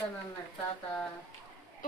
వస్తానన్నాడు తాత.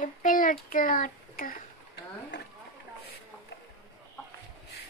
ఎప్పుడు వస్తా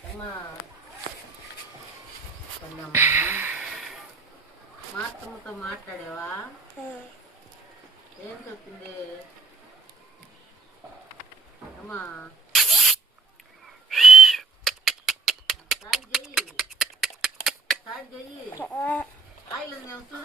అమ్మా మా అత్తమ్మతో మాట్లాడావా? ఏం చెప్పింది అమ్మా? స్టార్ట్ చెయ్యి, స్టార్ట్ చెయ్యి. ఆయిల్ చూడు,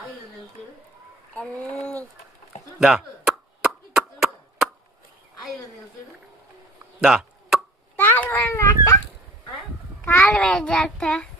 ఆయిల్ చూడు, దా చూడు, ఆయిల్ చూడు. దా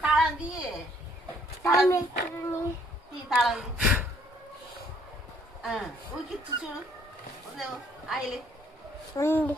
తాళం తీయి, తాళం ఊకిచ్చు చూడు. ఉందేమో ఆయిల్ చూడు,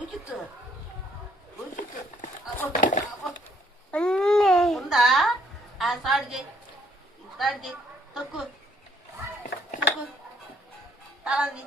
ఊకిచ్చు ఊకిచ్చు. ఉందా? స్టార్ట్ చేయి, స్టార్ట్ చేయి. తొక్కు తొక్కు, తాళం తీ.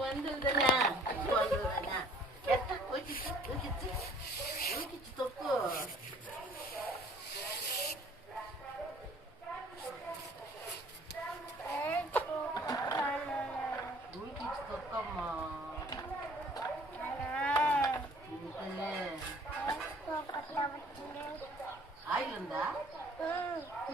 వందుతుందా